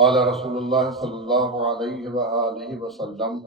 قال رسول اللہ صلی اللہ علیہ وآلہ وسلم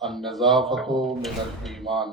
النظافۃ من الایمان۔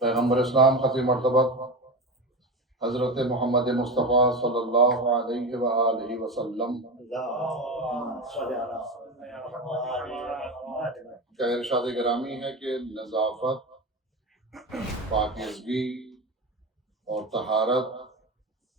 پیغمبر اسلام خطیب مرتبہ حضرت محمد مصطفیٰ صلی اللہ علیہ وآلہ وسلم کا ارشاد گرامی ہے کہ نظافت، پاکیزگی اور طہارت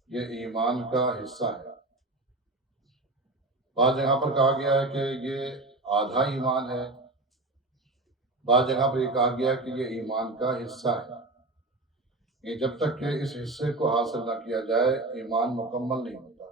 یہ ایمان کا حصہ ہے۔ بعض جگہ پر کہا گیا ہے کہ یہ آدھا ایمان ہے، بعض جگہ پر یہ کہا گیا کہ یہ ایمان کا حصہ ہے۔ یہ جب تک کہ اس حصے کو حاصل نہ کیا جائے ایمان مکمل نہیں ہوتا،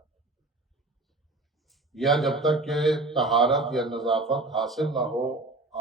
یا جب تک کہ طہارت یا نظافت حاصل نہ ہو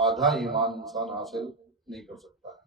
آدھا ایمان انسان حاصل نہیں کر سکتا ہے۔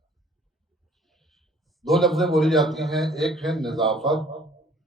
دو لفظیں بولی جاتی ہیں، ایک ہے نظافت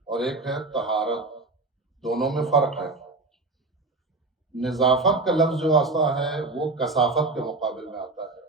اور ایک ہے طہارت، دونوں میں فرق ہے۔ نظافت کا لفظ جو آتا ہے وہ کثافت کے مقابل میں آتا ہے،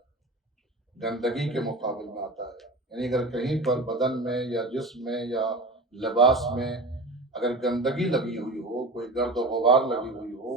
گندگی کے مقابل میں آتا ہے۔ یعنی اگر کہیں پر بدن میں یا جسم میں یا لباس میں اگر گندگی لگی ہوئی ہو، کوئی گرد و غبار لگی ہوئی ہو،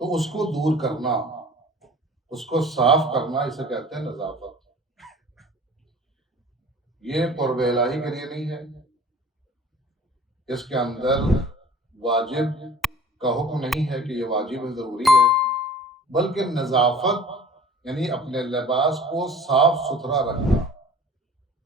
تو اس کو دور کرنا، اس کو صاف کرنا، اسے کہتے ہیں نظافت۔ یہ قرب الہی کے لیے نہیں ہے، اس کے اندر واجب کا حکم نہیں ہے کہ یہ واجب ہے، ضروری ہے، بلکہ نظافت یعنی اپنے لباس کو صاف ستھرا رکھنا،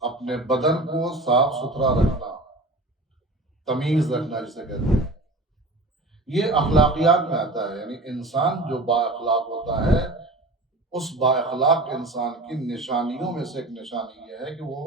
اپنے بدن کو صاف ستھرا رکھنا، تمیز رکھنا جسے کہتے ہیں۔ یہ اخلاقیات میں آتا ہے، یعنی انسان جو با اخلاق ہوتا ہے اس با اخلاق انسان کی نشانیوں میں سے ایک نشانی یہ ہے کہ وہ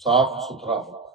صاف ستھرا ہوتا ہے،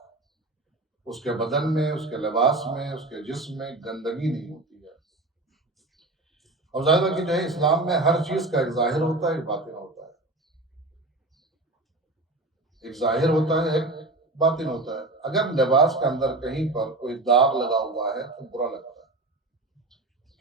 اس کے بدن میں، اس کے لباس میں، اس کے جسم میں گندگی نہیں ہوتی ہے۔ اور ظاہر ہے کہ جو ہے اسلام میں ہر چیز کا ایک ظاہر ہوتا ہے، ایک باطن ہوتا ہے، ایک ظاہر ہوتا ہے، ایک باطن ہوتا ہے۔ اگر لباس کے اندر کہیں پر کوئی داغ لگا ہوا ہے تو برا لگتا ہے۔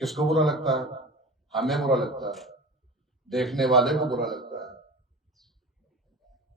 کس کو برا لگتا ہے؟ ہمیں برا لگتا ہے، دیکھنے والے کو برا لگتا ہے۔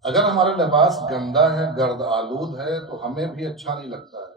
اگر ہمارا لباس گندا ہے، گرد آلود ہے تو ہمیں بھی اچھا نہیں لگتا ہے،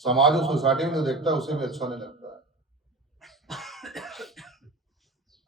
سماج اور سوسائٹی میں جو دیکھتا ہے اسے بھی اچھا نہیں لگتا ہے۔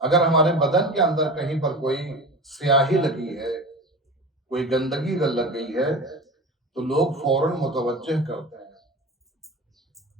اگر ہمارے بدن کے اندر کہیں پر کوئی سیاہی لگی ہے، کوئی گندگی لگ گئی ہے تو لوگ فوراً متوجہ کرتے ہیں۔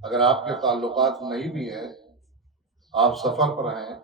اگر آپ کے تعلقات نہیں بھی ہیں، آپ سفر پر ہیں،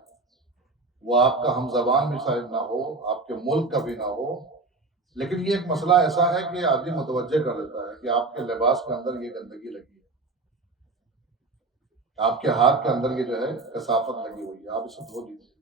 وہ آپ کا ہم زبان بھی شاید نہ ہو، آپ کے ملک کا بھی نہ ہو، لیکن یہ ایک مسئلہ ایسا ہے کہ آدمی متوجہ کر لیتا ہے کہ آپ کے لباس کے اندر یہ گندگی لگی ہے، آپ کے ہاتھ کے اندر یہ جو ہے کثافت لگی ہوئی ہے، آپ اسے دھو لیجیے۔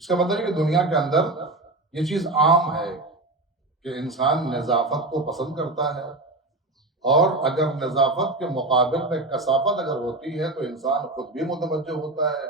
اس کا مطلب ہے کہ دنیا کے اندر یہ چیز عام ہے کہ انسان نظافت کو پسند کرتا ہے، اور اگر نظافت کے مقابل میں کثافت اگر ہوتی ہے تو انسان خود بھی متوجہ ہوتا ہے،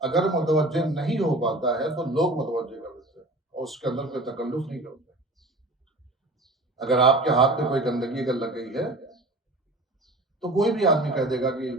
اگر متوجہ نہیں ہو پاتا ہے تو لوگ متوجہ کر دیتے ہیں اور اس کے اندر کوئی تکلف نہیں کرتے۔ اگر آپ کے ہاتھ میں کوئی گندگی اگر لگ گئی ہے تو کوئی بھی آدمی کہہ دے گا کہ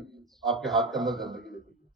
آپ کے ہاتھ کے اندر گندگی لگ گئی ہے۔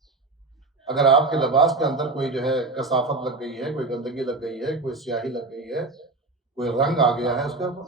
اگر آپ کے لباس کے اندر کوئی جو ہے کثافت لگ گئی ہے، کوئی گندگی لگ گئی ہے، کوئی سیاہی لگ گئی ہے، کوئی رنگ آ گیا ہے اس کے اوپر،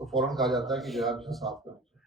تو فوراً کہا جاتا ہے کہ جو ہے آپ اسے صاف کر دیجیے،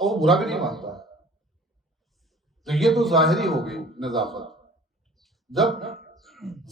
اور وہ برا بھی نہیں مانتا ہے۔ تو یہ تو ظاہری ہو گئی نظافت۔ جب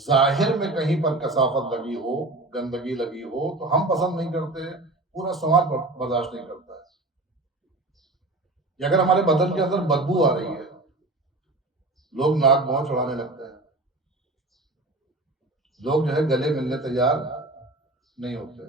ظاہر میں کہیں پر کثافت لگی ہو، گندگی لگی ہو تو ہم پسند نہیں کرتے، پورا سماج برداشت نہیں کرتا ہے۔ یا اگر ہمارے بدن کے اندر بدبو آ رہی ہے، لوگ ناک منہ چڑھانے لگتے ہیں، لوگ جو ہے گلے ملنے تیار نہیں ہوتے۔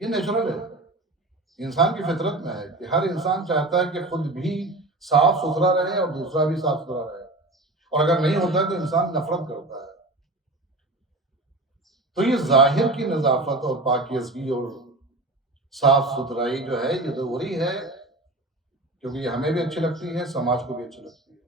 یہ نیچرل ہے، انسان کی فطرت میں ہے کہ ہر انسان چاہتا ہے کہ خود بھی صاف ستھرا رہے اور دوسرا بھی صاف ستھرا رہے، اور اگر نہیں ہوتا ہے تو انسان نفرت کرتا ہے۔ تو یہ ظاہر کی نظافت اور پاکیزگی اور صاف ستھرائی جو ہے یہ ضروری ہے، کیونکہ یہ ہمیں بھی اچھی لگتی ہے، سماج کو بھی اچھی لگتی ہے۔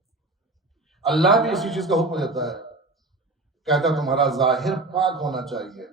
اللہ بھی اسی چیز کا حکم دیتا ہے، کہتا ہے تمہارا ظاہر پاک ہونا چاہیے،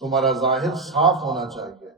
تمہارا ظاہر صاف ہونا چاہیے،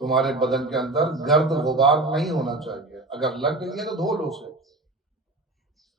تمہارے بدن کے اندر گرد غبار نہیں ہونا چاہیے، اگر لگ گئی ہے تو دھو لو اسے۔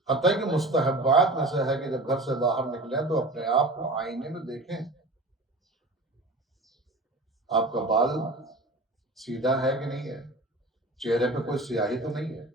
حتیٰ کہ مستحبات میں سے ہے کہ جب گھر سے باہر نکلیں تو اپنے آپ کو آئینے میں دیکھیں، آپ کا بال سیدھا ہے کہ نہیں ہے، چہرے پہ کوئی سیاہی تو نہیں ہے۔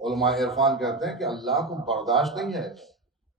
علماء عرفان کہتے ہیں کہ اللہ کو برداشت نہیں ہے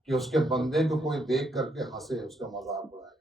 کہ اس کے بندے کو کوئی دیکھ کر کے ہنسے، اس کا مذاق اڑائے۔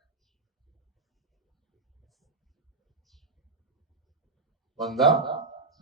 بندہ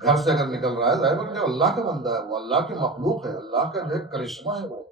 گھر سے اگر نکل رہا ہے، ظاہر ہے جو اللہ کا بندہ ہے وہ اللہ کی مخلوق ہے، اللہ کا جو ہے کرشمہ ہے، وہ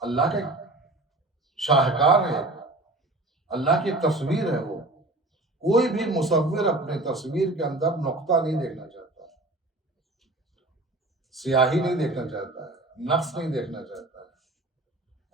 اللہ کا شاہکار ہے، اللہ کی تصویر ہے۔ وہ کوئی بھی مصور اپنے تصویر کے اندر نقطہ نہیں دیکھنا چاہتا، سیاہی نہیں دیکھنا چاہتا ہے، نقص نہیں دیکھنا چاہتا ہے۔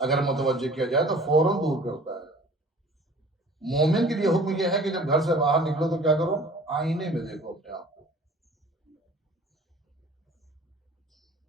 اگر متوجہ کیا جائے تو فوراً دور کرتا ہے۔ مومن کے لیے حکم یہ ہے کہ جب گھر سے باہر نکلو تو کیا کرو؟ آئینے میں دیکھو اپنے آپ کو۔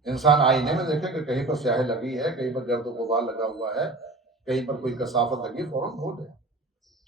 انسان آئینے میں دیکھے کہ کہیں پر سیاہی لگی ہے، کہیں پر گرد و غبار لگا ہوا ہے، کہیں پر کوئی کثافت لگی، فوراً دھو دے۔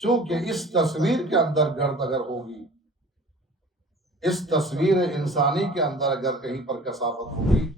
چونکہ اس تصویر کے اندر گرد اگر ہوگی، اس تصویر انسانی کے اندر اگر کہیں پر کثافت ہوگی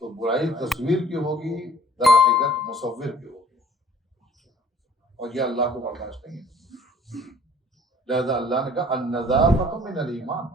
تو برائی تصویر کی ہوگی، در حقیقت مصور کی ہوگی، اور یہ اللہ کو برداشت نہیں ہے۔ لہذا اللہ نے کہا النظافۃ من الایمان،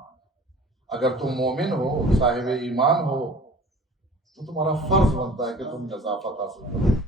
اگر تم مومن ہو، صاحب ایمان ہو، تو تمہارا فرض بنتا ہے کہ تم نظافت حاصل کرو۔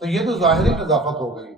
تو یہ تو ظاہری نظافت ہو گئی۔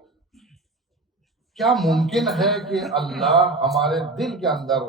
کیا ممکن ہے کہ اللہ ہمارے دل کے اندر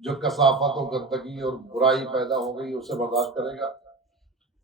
جو کثافت و گندگی اور برائی پیدا ہو گئی اسے برداشت کرے گا؟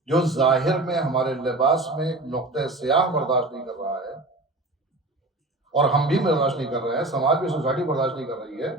جو ظاہر میں ہمارے لباس میں نقطہ سیاہ برداشت نہیں کر رہا ہے، اور ہم بھی برداشت نہیں کر رہے ہیں، سماج میں سوسائٹی برداشت نہیں کر رہی ہے،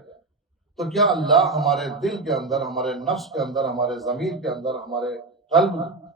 تو کیا اللہ ہمارے دل کے اندر، ہمارے نفس کے اندر، ہمارے ضمیر کے اندر، ہمارے قلب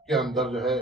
کے اندر جو ہے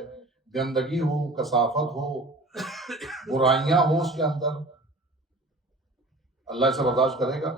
گندگی ہو، کثافت ہو، برائیاں ہو اس کے اندر، اللہ اسے برداشت کرے گا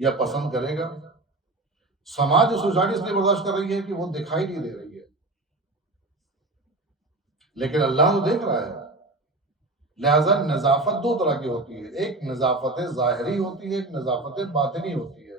یا پسند کرے گا؟ سماج اور سوسائٹی اس لیے برداشت کر رہی ہے کہ وہ دکھائی نہیں دے رہی ہے، لیکن اللہ تو دیکھ رہا ہے۔ لہذا نظافت دو طرح کی ہوتی ہے، ایک نظافت ظاہری ہوتی ہے، ایک نظافت باطنی ہوتی ہے۔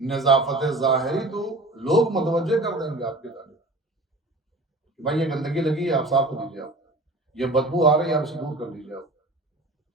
نظافت ظاہری تو لوگ متوجہ کر دیں گے آپ کی طرف کہ بھائی یہ گندگی لگی ہے، آپ صاف کر دیجیے، آپ یہ بدبو آ رہی ہے، آپ اسے دور کر لیجیے، آپ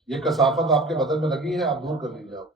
یہ کثافت آپ کے بدن میں لگی ہے، آپ دور کر لیجیے۔ آپ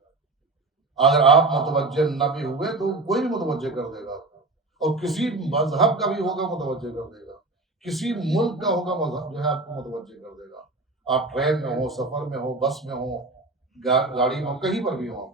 اگر آپ متوجہ نہ بھی ہوئے تو کوئی بھی متوجہ کر دے گا آپ کو، اور کسی مذہب کا بھی ہوگا متوجہ کر دے گا، کسی ملک کا ہوگا مذہب جو ہے آپ کو متوجہ کر دے گا۔ آپ ٹرین میں ہو، سفر میں ہو، بس میں ہو، گاڑی میں ہو، کہیں پر بھی ہو،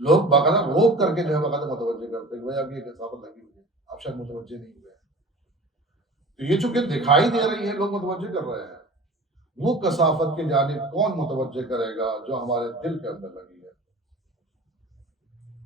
لوگ باقاعدہ روک کر کے جو ہے باقاعدہ متوجہ کرتے ہیں کہ بھائی اب یہ کثافت لگی ہوئی ہے، آپ شاید متوجہ نہیں ہوئے۔ تو یہ چونکہ دکھائی دے رہی ہے، لوگ متوجہ کر رہے ہیں، وہ کثافت کی جانب کون متوجہ کرے گا جو ہمارے دل کے اندر لگی ہے؟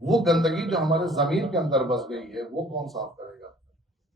وہ گندگی جو ہمارے ضمیر کے اندر بس گئی ہے وہ کون صاف کرے گا؟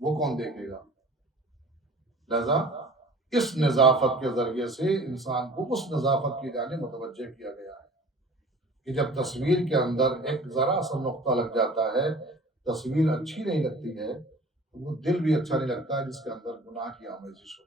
وہ کون دیکھے گا؟ لہذا اس نظافت کے ذریعے سے انسان کو اس نظافت کی جانب متوجہ کیا گیا ہے کہ جب تصویر کے اندر ایک ذرا سا نقطہ لگ جاتا ہے، تصویر اچھی نہیں لگتی ہے، تو وہ دل بھی اچھا نہیں لگتا ہے جس کے اندر گناہ کی آمیزش ہو،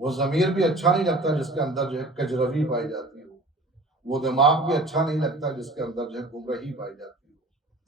وہ ضمیر بھی اچھا نہیں لگتا جس کے اندر جو ہے کجروی پائی جاتی ہو، وہ دماغ بھی اچھا نہیں لگتا جس کے اندر جو ہے گمراہی پائی جاتی ہو،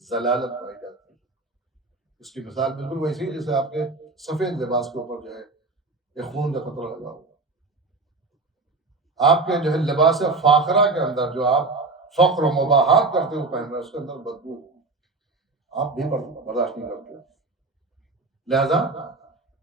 ضلالت پائی جاتی ہے۔ اس کی مثال بالکل ویسی ہے جیسے آپ کے سفید لباس کے اوپر جو ہے ایک خون کا قطرہ لگا ہوا، آپ کے جو ہے لباس فاخرہ کے اندر جو آپ فخر و مباحات کرتے ہو پہن رہے اس کے اندر بدبو آپ بھی برداشت نہیں کرتے۔ لہذا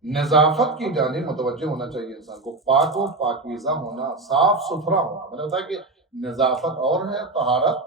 نظافت کی جانب متوجہ ہونا چاہیے انسان کو، پاک و پاکیزہ ہونا، صاف ستھرا ہونا۔ میں نے بتایا کہ نظافت اور ہے، طہارت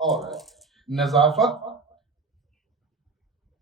اور ہے۔ نظافت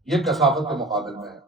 یہ کثافت کے مقابل میں ہے۔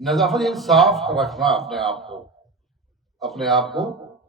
نظافت یہ صاف رکھنا، اپنے آپ کو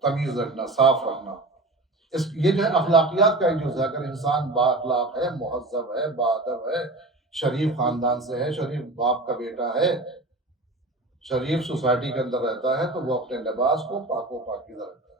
تمیز رکھنا، صاف رکھنا۔ یہ جو ہے اخلاقیات کا ایک جز ہے۔ اگر انسان با اخلاق ہے، مہذب ہے، باادب ہے، شریف خاندان سے ہے، شریف باپ کا بیٹا ہے، شریف سوسائٹی کے اندر رہتا ہے، تو وہ اپنے لباس کو پاک و پاکیزہ رکھتا ہے۔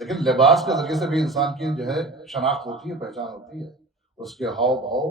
لیکن لباس کے ذریعے سے بھی انسان کی جو ہے شناخت ہوتی ہے، پہچان ہوتی ہے، اس کے ہاؤ بھاؤ،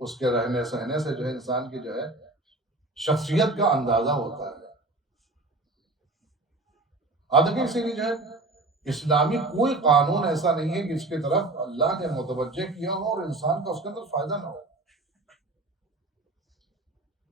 اس کے رہنے سہنے سے جو ہے انسان کی جو ہے شخصیت کا اندازہ ہوتا ہے۔ آدمی اسی لیے جو ہے اسلامی کوئی قانون ایسا نہیں ہے جس کی طرف اللہ نے متوجہ کیا ہو اور انسان کا اس کے اندر فائدہ نہ ہو۔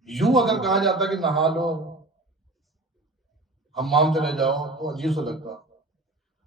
یوں اگر کہا جاتا کہ نہا لو، حمام چلے جاؤ تو عجیب سے لگتا.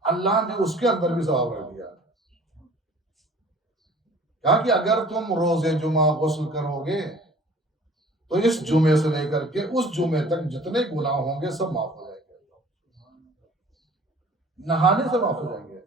اللہ نے اس کے اندر بھی ثواب رکھ دیا. کہا کہ اگر تم روز جمعہ غسل کرو گے تو اس جمعے سے لے کر کے اس جمعے تک جتنے گناہ ہوں گے سب معاف ہو جائیں گے. نہانے سے معاف ہو جائیں گے.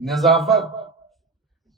نظافت،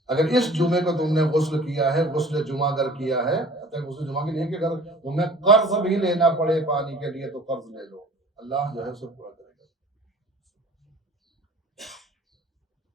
اگر اس جمعے کو تم نے غسل کیا ہے، غسل جمعہ اگر کیا ہے، غسل جمعہ کے لیے کہ اگر تمہیں قرض بھی لینا پڑے پانی کے لیے تو قرض لے لو، اللہ جو ہے سب پورا کرے گا.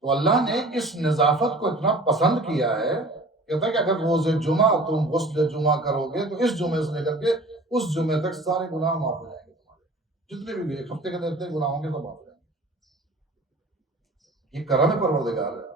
تو اللہ نے اس نظافت کو اتنا پسند کیا ہے، کہتا ہے کہ اگر روز جمعہ تم غسل جمعہ کرو گے تو اس جمعے سے لے کر کے اس جمعے تک سارے گناہ معاف ہو جائیں گے تمہارے، جتنے بھی ایک ہفتے کے اندر جتنے گناہ ہوں گے سب معاف ہو جائیں گے. یہ کرم پروردگار ہے،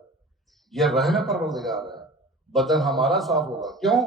یہ رحم پروردگار ہے. بدن ہمارا صاف ہوگا. کیوں؟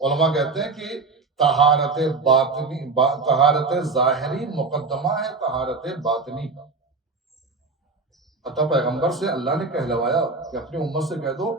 علماء کہتے ہیں کہ طہارت باطنی، طہارت ظاہری مقدمہ ہے طہارت باطنی کا. حتیٰ پیغمبر سے اللہ نے کہلوایا کہ اپنی امت سے کہہ دو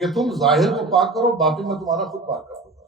کہ تم ظاہر کو پاک کرو، باطن میں تمہارا خود پاک کر دوں گا.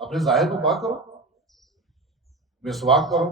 اپنے ظاہر کو پاک کرو، مسواک کرو،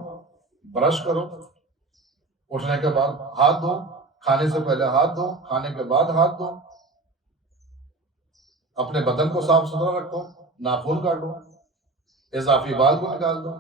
برش کرو، اٹھنے کے بعد ہاتھ دھو، کھانے سے پہلے ہاتھ دھو، کھانے کے بعد ہاتھ دھو. اپنے بدن کو صاف ستھرا رکھو، ناخن کاٹو، اضافی بال کو نکال دو،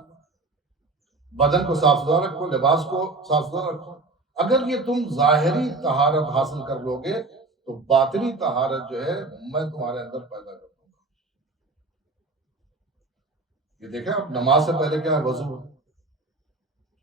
بدن کو صاف ستھرا رکھو، لباس کو صاف ستھرا رکھو. اگر یہ تم ظاہری طہارت حاصل کر لو گے تو باطنی طہارت جو ہے میں تمہارے اندر پیدا کر دوں گا. یہ دیکھیں آپ، نماز سے پہلے کیا ہے؟ وضو.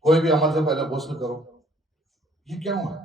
کوئی بھی عمل سے پہلے غسل کرو. یہ کیوں ہے؟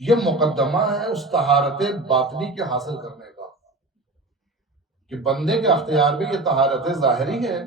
یہ مقدمہ ہے اس طہارت باطنی کے حاصل کرنے کا، کہ بندے کے اختیار میں یہ طہارت ظاہری ہے،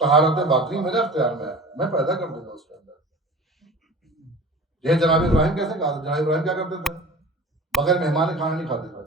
طہارت باطنی میرے اختیار میں ہے، میں پیدا کر دوں گا اس کے اندر. یہ جناب ابراہیم کیسے کہا تھا؟ جناب ابراہیم کیا کرتے تھے؟ بغیر مہمان کھانا نہیں کھاتے تھے.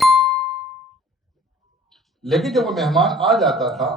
لیکن جب وہ مہمان آ جاتا تھا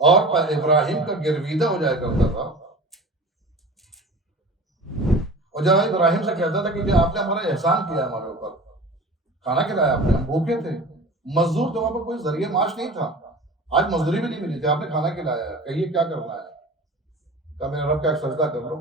اور ابراہیم کا گرویدہ ہو جایا کرتا تھا اور جناب ابراہیم سے کہتا تھا کہ جو آپ نے ہمارا احسان کیا ہمارے اوپر، کھانا کھلایا آپ نے، ہم بھوکے تھے، مزدور تو وہاں پر کوئی ذریعہ معاش نہیں تھا، آج مزدوری بھی نہیں ملی تھی، آپ نے کھانا کھلایا ہے، کہیے کیا کرنا ہے؟ کہا میرے رب کا ایک سجدہ کر لو،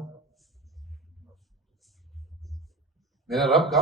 میرے رب کا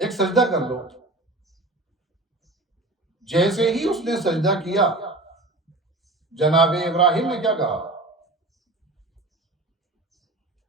ایک سجدہ کر لو. جیسے ہی اس نے سجدہ کیا، جناب ابراہیم نے کیا کہا؟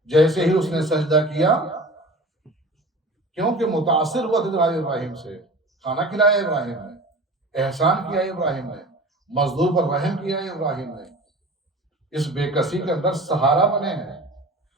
جیسے ہی اس نے سجدہ کیا، کیونکہ متاثر ہوا تھا جناب ابراہیم سے، کھانا کھلایا ابراہیم نے، احسان کیا ابراہیم نے، مزدور پر رحم کیا ابراہیم نے، اس بے کسی کے اندر سہارا بنے ہیں.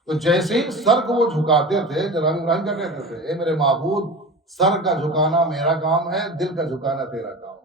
تو جیسے ہی سر کو وہ جھکاتے تھے، جناب ابراہیم کیا کہتے تھے؟ اے میرے معبود، سر کا جھکانا میرا کام ہے، دل کا جھکانا تیرا کام ہے.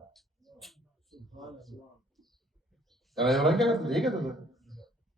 جناب ابراہیم کیا کہتے تھے؟ یہ کہتے تھے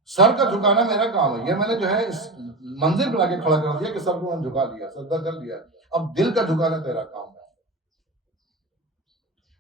سر کا جھکانا میرا کام ہے، یہ میں نے جو ہے اس منزل پہ لا کے کھڑا کر دیا کہ سر کو میں نے جھکا دیا، سجدہ کر دیا، اب دل کا جھکانا تیرا کام ہے.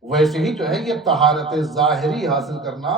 ویسے ہی جو ہے یہ طہارت ظاہری حاصل کرنا،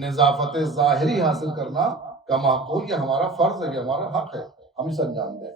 نظافت ظاہری حاصل کرنا کا معقول، یہ ہمارا فرض ہے، یہ ہمارا حق ہے، ہم اسے انجام دیں.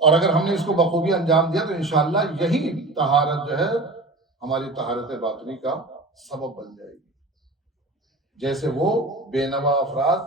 اور اگر ہم نے اس کو بخوبی انجام دیا تو انشاءاللہ یہی طہارت جو ہے ہماری طہارت باطنی کا سبب بن جائے گی. جیسے وہ بے نوا افراد،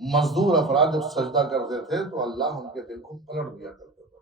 مزدور افراد جب سجدہ کرتے تھے تو اللہ ان کے دل کو پلٹ دیا کرتا تھا،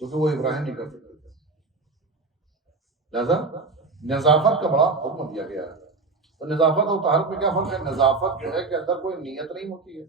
کیونکہ وہ ابراہیم نہیں کر سکتے تھے. لہذا نظافت کا بڑا حکم دیا گیا ہے. تو نظافت اور طہارت میں کیا فرق ہے؟ نظافت جو ہے کہ اندر کوئی نیت نہیں ہوتی ہے،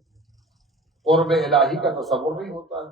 قرب الہی کا تصور نہیں ہوتا ہے،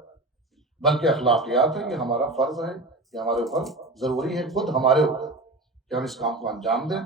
بلکہ اخلاقیات ہے. یہ ہمارا فرض ہے، یہ ہمارے اوپر ضروری ہے، خود ہمارے اوپر کہ ہم اس کام کو انجام دیں.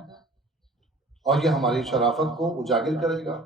اور یہ ہماری شرافت کو اجاگر کرے گا،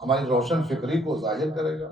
ہماری روشن فکری کو ظاہر کرے گا،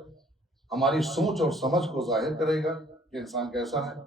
ہماری سوچ اور سمجھ کو ظاہر کرے گا کہ انسان کیسا ہے.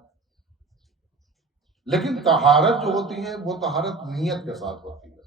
لیکن طہارت جو ہوتی ہے وہ طہارت نیت کے ساتھ ہوتی ہے.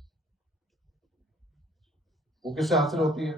وہ کس سے حاصل ہوتی ہے؟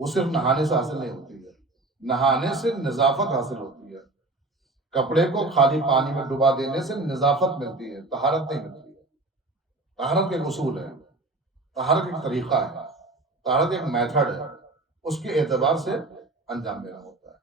وہ صرف نہانے سے حاصل نہیں ہوتی ہے. نہانے سے نظافت حاصل ہوتی ہے. کپڑے کو خالی پانی میں ڈبا دینے سے نظافت ملتی ہے، طہارت نہیں ملتی ہے. طہارت کے ایک اصول ہے، طہارت ایک طریقہ ہے، طہارت ایک میتھڈ ہے، اس کے اعتبار سے انجام دینا ہوتا ہے،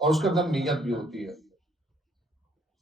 اور اس کے اندر نیت بھی ہوتی ہے،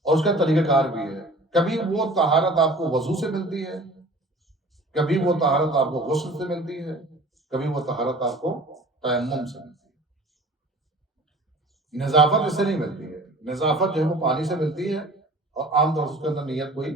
اور اس کا طریقہ کار بھی ہے. کبھی وہ طہارت آپ کو وضو سے ملتی ہے، کبھی وہ طہارت آپ کو غسل سے ملتی ہے، کبھی وہ طہارت آپ کو تیمم سے ملتی ہے۔ نظافت اس سے نہیں ملتی ہے، نظافت جو ہے وہ پانی سے ملتی ہے، اور عام طور سے اس کے اندر نیت کوئی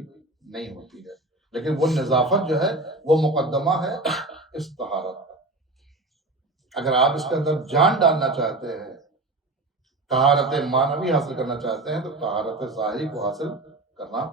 نہیں ہوتی ہے، لیکن وہ نظافت جو ہے وہ مقدمہ ہے اس طہارت کا۔ اگر آپ اس کے اندر جان ڈالنا چاہتے ہیں، طہارت معنوی حاصل کرنا چاہتے ہیں، تو طہارت ظاہری کو حاصل کرنا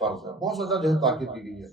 فرض ہے۔ بہت زیادہ جو ہے تاکید کی گئی ہے۔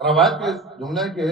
روایت کے جملے کے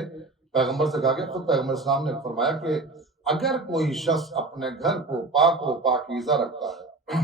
پیغمبر سے کہا گیا، خود پیغمبر اسلام نے فرمایا کہ اگر کوئی شخص اپنے گھر کو پاک و پاکیزہ رکھتا ہے،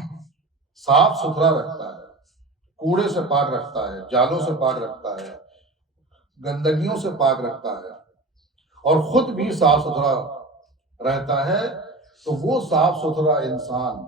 صاف ستھرا رکھتا ہے، کوڑے سے پاک رکھتا ہے، جالوں سے پاک رکھتا ہے، گندگیوں سے پاک رکھتا ہے، اور خود بھی صاف ستھرا رہتا ہے، تو وہ صاف ستھرا انسان،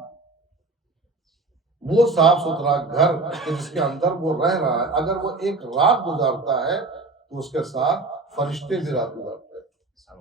وہ صاف ستھرا گھر جس کے اندر وہ رہ رہا ہے، اگر وہ ایک رات گزارتا ہے تو اس کے ساتھ فرشتے بھی رات گزارتے ہیں۔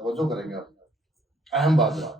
توجہ کریں گے آپ، اہم بات ہے۔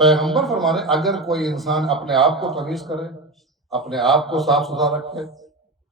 پیغمبر فرما رہے اگر کوئی انسان اپنے آپ کو تمیز کرے، اپنے آپ کو صاف ستھرا رکھے،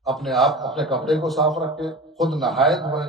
اپنے آپ اپنے کپڑے کو صاف رکھے، خود نہائے دھوئے،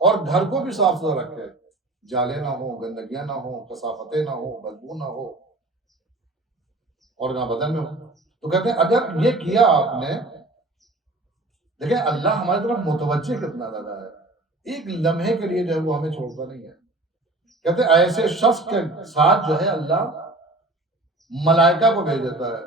اور گھر کو بھی صاف ستھرا رکھے، جالے نہ ہو، گندگیاں نہ ہو، کثافتیں نہ ہو، بدبو نہ ہو، اور نہ بدن میں ہو، تو کہتے ہیں اگر یہ کیا آپ نے، دیکھیں اللہ ہماری طرف متوجہ کتنا زیادہ ہے، ایک لمحے کے لیے جو ہے وہ ہمیں چھوڑتا نہیں ہے۔ کہتے ہیں ایسے شخص کے ساتھ جو ہے اللہ ملائکہ کو بھیج دیتا ہے،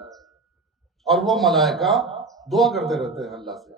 اور وہ ملائکہ دعا کرتے رہتے ہیں اللہ سے،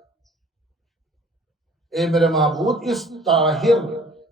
اے میرے معبود، اس طاہر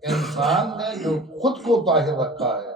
انسان نے جو خود کو طاہر رکھا ہے،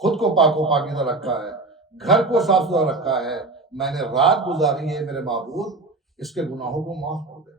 خود کو پاک و پاکیزہ رکھا ہے، گھر کو صاف ستھرا رکھا ہے، میں نے رات گزاری ہے، میرے معبود اس کے گناہوں کو معاف کر دے،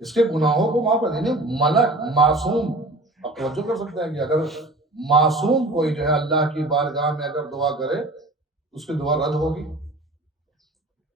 اس کے گناہوں کو معاف کر دے۔ یعنی ملک معصوم، آپ توجہ کر سکتے ہیں کہ اگر معصوم کوئی جو ہے اللہ کی بارگاہ میں اگر دعا کرے، اس کی دعا رد ہوگی،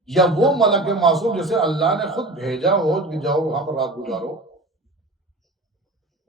یا وہ ملک معصوم جسے اللہ نے خود بھیجا ہو کہ جاؤ وہاں پر رات گزارو،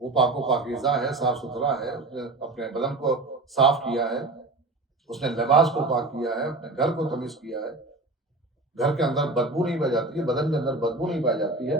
وہ پاک و پاکیزہ ہے، صاف ستھرا ہے، اس نے اپنے بدن کو صاف کیا ہے، اس نے لباس کو پاک کیا ہے، اپنے گھر کو تمیز کیا ہے، گھر کے اندر بدبو نہیں پائی جاتی ہے، بدن کے اندر بدبو نہیں پائی جاتی ہے،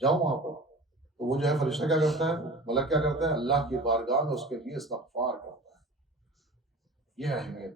جاؤ وہاں پر، تو وہ جو ہے فرشتہ کیا کرتا ہے، ملک کیا کرتا ہے، اللہ کی بارگاہ میں اس کے لیے استغفار کرتا ہے۔ یہ اہمیت،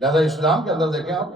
لہذا اسلام کے اندر دیکھیں آپ،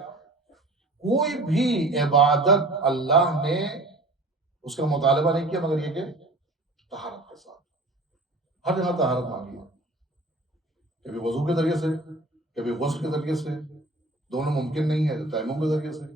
کوئی بھی عبادت اللہ نے اس کا مطالبہ نہیں کیا مگر یہ کہ طہارت کے ساتھ، ہر جگہ طہارت مانگی ہے، کبھی وضو کے ذریعے سے، کبھی غسل کے ذریعے سے، دونوں ممکن نہیں ہے تو تیمم کے ذریعے سے۔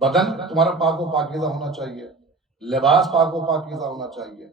بدن تمہارا پاک و پاکیزہ ہونا چاہیے، لباس پاک و پاکیزہ ہونا چاہیے،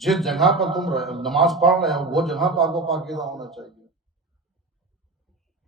جس جگہ پر تم نماز پڑھ رہے ہو وہ جگہ پاک و پاکیزہ ہونا چاہیے،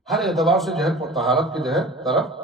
ہر اعتبار سے جو ہے طہارت کے جو ہے طرف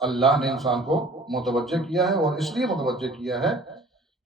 اللہ نے انسان کو متوجہ کیا ہے، اور اس لیے متوجہ کیا ہے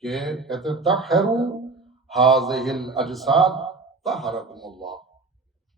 کہ کہتے طہروا هذه الاجساد طہرکم اللہ،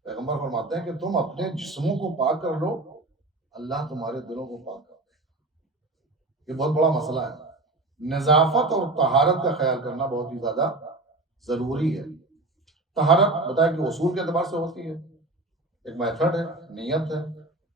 پیغمبر فرماتے ہیں کہ تم اپنے جسموں کو پاک کر لو، اللہ تمہارے دلوں کو پاک کر دے گا۔ یہ بہت بڑا مسئلہ ہے، نظافت اور طہارت کا خیال کرنا بہت ہی زیادہ ضروری ہے۔ طہارت بتایا کہ اصول کے اعتبار سے ہوتی ہے، ایک میتھڈ ہے، نیت ہے،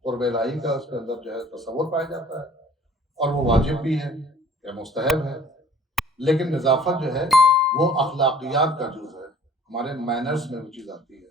قرب الہی کا اس کے اندر جو ہے تصور پایا جاتا ہے، اور وہ واجب بھی ہے یا مستحب ہے، لیکن نظافت جو ہے وہ اخلاقیات کا جز ہے، ہمارے مینرز میں وہ چیز آتی ہے،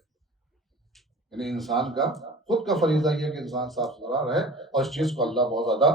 یعنی انسان کا خود کا فریضہ یہ ہے کہ انسان صاف ستھرا رہے، اور اس چیز کو اللہ بہت زیادہ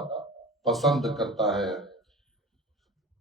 پسند کرتا ہے۔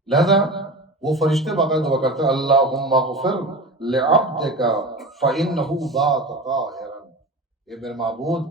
لہذا وہ فرشتے باقاعدہ دعا کرتے ہیں، اللہم اغفر لعبدک فإنہ بات طاہرا، اے میرے معبود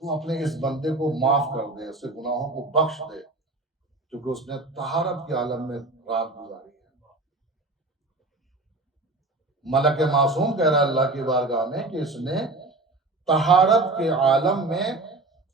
تو اپنے اس بندے کو معاف کر دے، اس کے گناہوں کو بخش دے، کیونکہ اس نے طہارت کے عالم میں رات گزاری ہے۔ ملک معصوم کہہ رہا ہے اللہ کی بارگاہ میں کہ اس نے طہارت کے عالم میں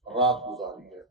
رات گزاری ہے۔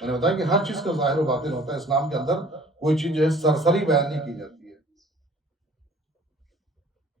میں نے بتایا کہ ہر چیز کا ظاہر و باطن ہوتا ہے، اسلام کے اندر کوئی چیز جو ہے سرسری بیان نہیں کی جاتی ہے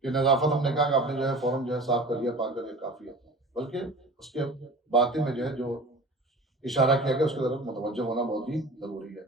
کہ نظافت ہم نے کہا کہ آپ نے جو ہے فوراً جو ہے صاف کر لیا، پاک کر لیا، کافی ہے، بلکہ اس کے باطن میں جو ہے جو اشارہ کیا گیا اس کی طرف متوجہ ہونا بہت ہی ضروری ہے۔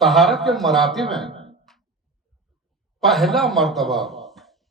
طہارت کے مراتب میں پہلا مرتبہ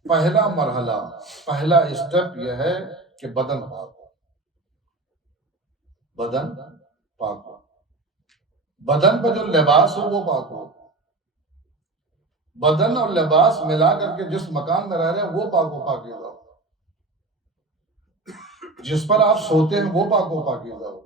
پہلا مرحلہ، پہلا اسٹیپ یہ ہے کہ بدن پاک ہو، بدن پاک ہو، بدن پہ جو لباس ہو وہ پاک ہو، بدن اور لباس ملا کر کے جس مکان میں رہ رہے ہیں وہ پاک و پاکیزہ ہو، جس پر آپ سوتے ہیں وہ پاک و پاکیزہ ہو۔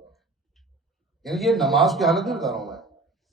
یعنی یہ نماز کی حالت نہیں بتا رہا ہوں میں،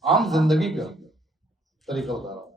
عام زندگی کا طریقہ بتا رہا ہوں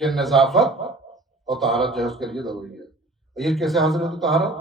کہ نظافت اور طہارت جو ہے اس کے لیے ضروری ہے۔ یہ کیسے حاصل ہوتی طہارت؟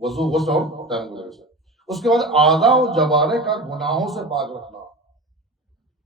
وضو، غسل اور تیمم کی وجہ سے۔ اس کے بعد اعضاء و جوارح کا گناہوں سے پاک رکھنا،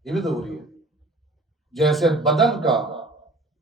یہ بھی ضروری ہے۔ جیسے بدن کا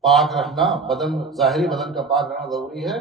پاک رکھنا، بدن ظاہری بدن کا پاک رکھنا ضروری ہے،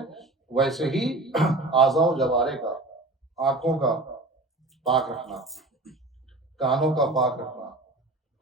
ویسے ہی اعضاء و جوارح کا، آنکھوں کا پاک رکھنا، کانوں کا پاک رکھنا،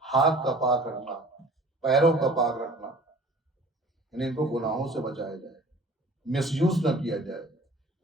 ہاتھ کا پاک رکھنا، پیروں کا پاک رکھنا، یعنی ان کو گناہوں سے بچایا جائے، مس یوز نہ کیا جائے،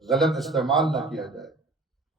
غلط استعمال نہ کیا جائے۔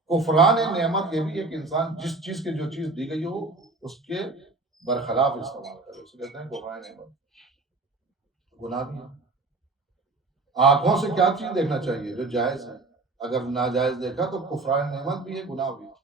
کفران نعمت یہ بھی ہے کہ انسان جس چیز کی جو چیز دی گئی ہو اس کے برخلاف استعمال کرے، اسے کہتے ہیں کفران نعمت، گناہ بھی ہے۔ آنکھوں سے کیا چیز دیکھنا چاہیے؟ جو جائز ہے، اگر ناجائز دیکھا تو کفران نعمت بھی ہے، گناہ بھی ہے۔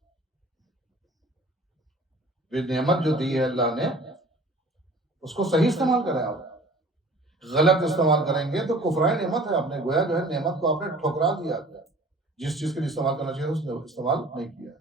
نعمت جو دی ہے اللہ نے اس کو صحیح استعمال کریں، آپ غلط استعمال کریں گے تو کفران نعمت ہے، آپ نے گویا جو ہے نعمت کو آپ نے ٹھکرا دیا ہے، جس چیز کے لیے استعمال کرنا چاہیے اس نے استعمال نہیں کیا۔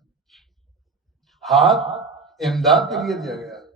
ہاتھ امداد کے لیے دیا گیا ہے،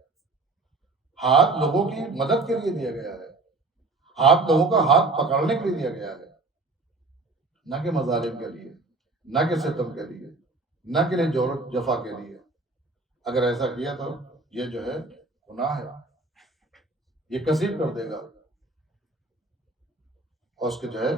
ہاتھ لوگوں کی مدد کے لیے دیا گیا ہے، ہاتھ لوگوں کا ہاتھ پکڑنے کے لیے دیا گیا ہے، نہ کہ مظالم کے لیے، نہ کہ ستم کے لیے، نہ کہ جور جفا کے لیے۔ اگر ایسا کیا تو یہ جو ہے گناہ ہے، یہ کثیر کر دے گا، اور اس کے جو ہے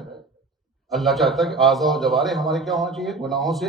اللہ چاہتا ہے کہ اعضاء و جوارح ہمارے کیا ہونا چاہیے؟ گناہوں سے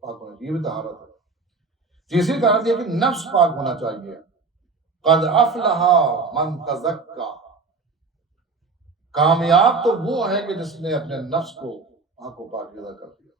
پاک ہونا چاہیے، یہ بھی طہارت ہے۔ تیسری طہارت یہ کہ نفس پاک ہونا چاہیے، قد افلح من تزکا، کامیاب تو وہ ہے کہ جس نے اپنے نفس کو پاک و پاکیزہ کر دیا۔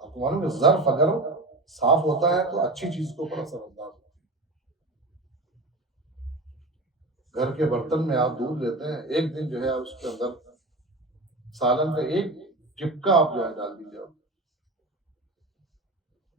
آپ کو معلوم ہے ظرف اگر صاف ہوتا ہے تو اچھی چیز کو پر اثر انداز ہوتا ہے۔ گھر کے برتن میں آپ دودھ لیتے ہیں، ایک دن جو ہے اس کے اندر سالن کا ایک چپکا آپ جو ہے ڈال دیجیے، آپ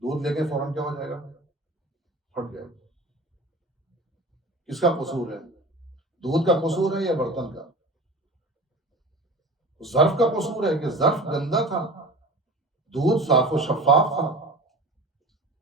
دودھ لے کے فوراً کیا ہو جائے گا؟ پھٹ جائے گا۔ کس کا قصور ہے؟ دودھ کا قصور ہے یا برتن کا؟ ظرف کا قصور ہے کہ ظرف گندا تھا، دودھ صاف و شفاف تھا،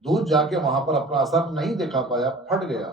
دودھ جا کے وہاں پر اپنا اثر نہیں دکھا پایا، پھٹ گیا،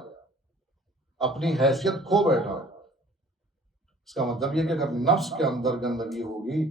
اپنی حیثیت کھو بیٹھا۔ اس کا مطلب یہ کہ اگر نفس کے اندر گندگی ہوگی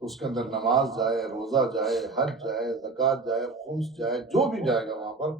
تو اس کے اندر نماز جائے، روزہ جائے، حج جائے، زکوٰۃ جائے، خمس جائے، جو بھی جائے گا وہاں پر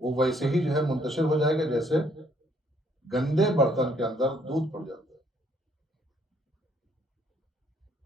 وہ ویسے ہی جو ہے منتشر ہو جائے گا جیسے گندے برتن کے اندر دودھ پڑ جاتا ہے۔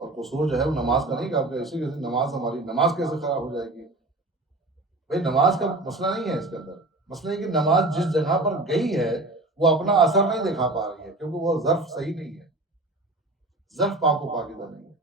اور قصور جو ہے وہ نماز کا نہیں کہ آپ ایسی نماز، ہماری نماز کیسے خراب ہو جائے گی؟ بھائی نماز کا مسئلہ نہیں ہے اس کے اندر، مسئلہ یہ کہ نماز جس جگہ پر گئی ہے وہ اپنا اثر نہیں دکھا پا رہی ہے کیونکہ وہ ظرف صحیح نہیں ہے، ظرف پاک و پاکیزہ نہیں ہے۔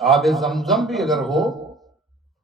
آب زمزم بھی اگر ہو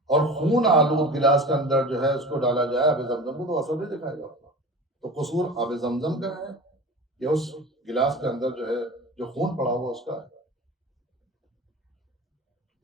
اور خون آلود گلاس کے اندر جو ہے اس کو ڈالا جائے آب زمزم کو، تو اثر نہیں دکھائے گا اپنا۔ تو قصور آب زمزم کا ہے یا اس گلاس کے اندر جو ہے جو خون پڑا ہوا اس کا ہے؟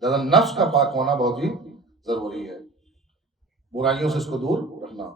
لہذا نفس کا پاک ہونا بہت ہی ضروری ہے، برائیوں سے اس کو دور رکھنا،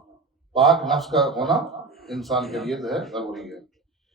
پاک نفس کا ہونا انسان کے لیے جو ہے ضروری ہے۔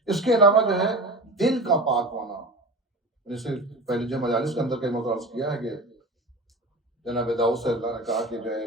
اس کے علاوہ جو ہے دل کا پاک ہونا، جیسے پہلے جو مجالس کے اندر کئی مرتبہ عرض کیا ہے کہ جناب داؤد سے اللہ نے کہا کہ جو ہے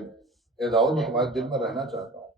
اے داؤد میں تمہارے دل میں رہنا چاہتا ہوں۔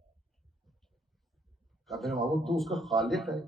کہا میرے محبوب تو اس کا خالق ہے،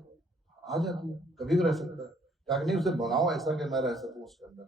آ جا تو کبھی بھی رہ سکتا ہے۔ کہا کہ نہیں اسے بناؤ ایسا کہ میں رہ سکوں اس کے اندر۔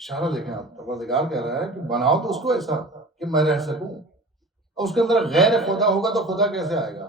اشارہ دیکھیں آپ، پروردگار کہہ رہا ہے کہ بناؤ تو اس کو ایسا کہ میں رہ سکوں، اور اس کے اندر غیر خدا ہوگا تو خدا کیسے آئے گا؟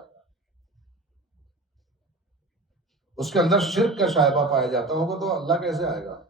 اس کے اندر شرک کا شائبہ پایا جاتا ہوگا تو اللہ کیسے آئے گا؟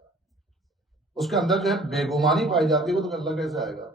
اس کے اندر جو ہے بے گمانی پائی جاتی ہوگی تو اللہ کیسے آئے گا؟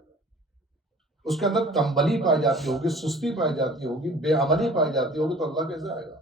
اس کے اندر تنبلی پائی جاتی ہوگی، سستی پائی جاتی ہوگی، بے عملی پائی جاتی ہوگی تو اللہ کیسے آئے گا؟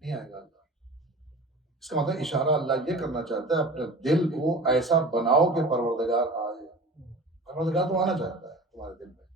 نہیں آئے گا اللہ۔ اس کا مطلب اشارہ اللہ یہ کرنا چاہتا ہے اپنے دل کو ایسا بناؤ کہ پروردگار آئے۔ پروردگار تو آنا چاہتا ہے تمہارے دل میں،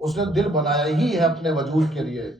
اس نے دل بنایا ہی ہے اپنے وجود کے لیے،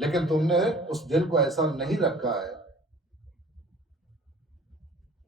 لیکن تم نے اس دل کو ایسا نہیں رکھا ہے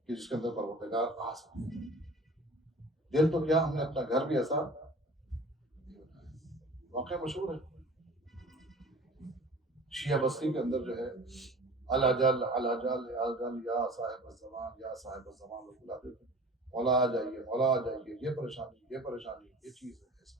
کہ جس کے اندر پروردگار آ سکے. دل تو کیا، ہم نے اپنا گھر بھی ایسا واقعہ مشہور ہے شیعہ بستی کے اندر جو ہے الجل الجل الجل یا صاحب الزمان یا صاحب الزمان لوگ بلاتے تھے، مولا آ جائیے مولا آ جائیے، یہ پریشانی یہ پریشانی یہ چیز ہے ایسا.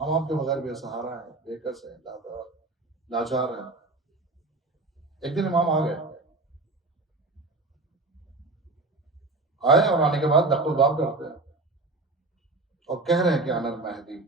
ہم آپ کے بغیر بے سہارا ہیں، بے کس ہیں، لاچار ہیں. ایک دن امام آ گئے، آئے اور آنے کے بعد دق الباب کرتے ہیں اور کہہ رہے ہیں کہ انا المہدی،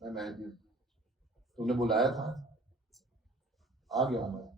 میں مہدی ہوں، تم نے بلایا تھا، آ گیا ہوں میں.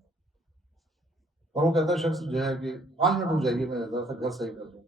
اور وہ کہتا ہے شخص جو ہے کہ 5 منٹ رک جائیے، میں ذرا سا گھر صحیح کر دوں.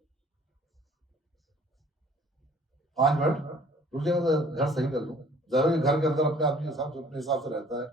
5 منٹ رک جائے، میں گھر صحیح کر لوں. ضرور گھر کے اندر اپنے آدمی کے ساتھ اپنے حساب سے رہتا ہے.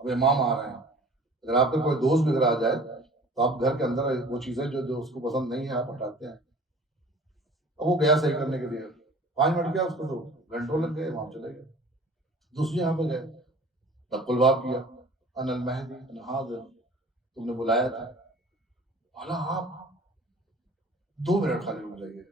اب امام آ رہے ہیں، اگر آپ کا کوئی دوست بگڑ آ جائے تو آپ گھر کے اندر وہ چیزیں جو اس کو پسند نہیں ہے آپ ہٹاتے ہیں. اب وہ گیا صحیح کرنے کے لیے، 5 منٹ کیا، اس کو تو گھنٹوں لگ گئے، امام چلے گئے. دوسری یہاں پہ گئے، دق الباب کیا، انا المہدی انا حاضر، تم نے بلایا تھا. بولا آپ 2 منٹ خالی رک جائیے،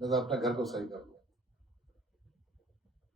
میں ذرا اپنے گھر کو صحیح کر لوں.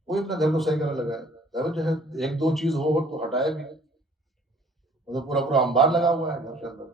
وہ اپنے گھر کو صحیح کرنے لگا ہے. جو ہے ایک دو چیز ہو تو ہٹائے بھی، مطلب پورا پورا انبار لگا ہوا ہے گھر کے اندر،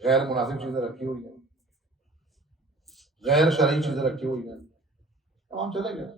غیر مناسب چیزیں رکھی ہوئی ہیں، غیر شرعی چیزیں رکھی ہوئی ہیں. ہم چلے گئے،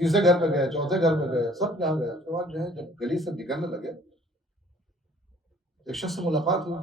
تیسرے گھر پہ گئے، چوتھے گھر پہ گئے، سب جہاں گئے. اس کے بعد جو ہے جب گلی سے نکلنے لگے، ایک شخص سے ملاقات ہوئی.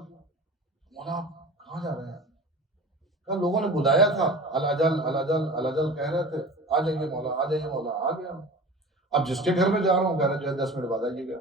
مولا آپ کہاں جا رہے ہیں؟ کہا لوگوں نے بلایا تھا، الجل الجل الجل کہہ رہے تھے، آ جائیے مولا آ جائیے مولا. آ گیا. اب جس کے گھر میں جا رہا ہوں کہہ رہے جو ہے 10 منٹ بعد آئیے گا.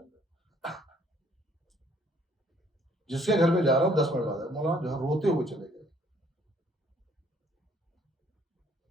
جس کے گھر میں جا رہا ہوں 10 منٹ بعد مولا جو ہے روتے ہوئے چلے گئے.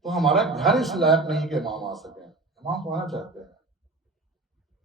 تو ہمارا گھر اس لائق نہیں کہ امام آ سکیں. امام کو آنا چاہتے ہیں،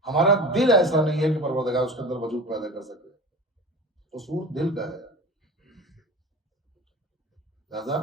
ہمارا دل ایسا نہیں ہے کہ پروردگار اس کے اندر وجود پیدا کر سکے. قصور دل کا ہے. لہذا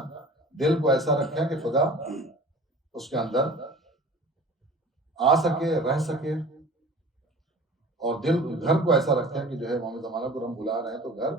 دل کو ایسا رکھیں کہ خدا اس کے اندر آ سکے، رہ سکے. اور دل گھر کو ایسا رکھیں کہ جو ہے امام زمانہ کو ہم بلا رہے ہیں تو گھر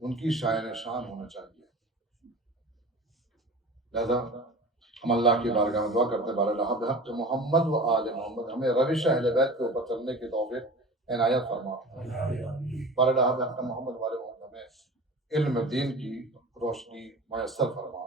ان کی شاعر شان ہونا چاہیے. لہذا ہم اللہ کی بارگاہ میں دعا کرتے بارہ بحق محمد و آل محمد ہمیں روش اہل بیت کے اوپر چلنے کی توفیق عنایت فرما. بارہ بحق محمد و آل محمد ہمیں علم دین کی روشنی میسر فرما.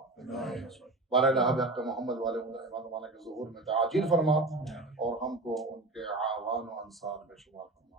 بارہ بحق محمد و آل محمد امام زمانہ کے ظہور میں تعجیل فرما اور ہم کو ان کے اعوان و انصار میں شمار فرما.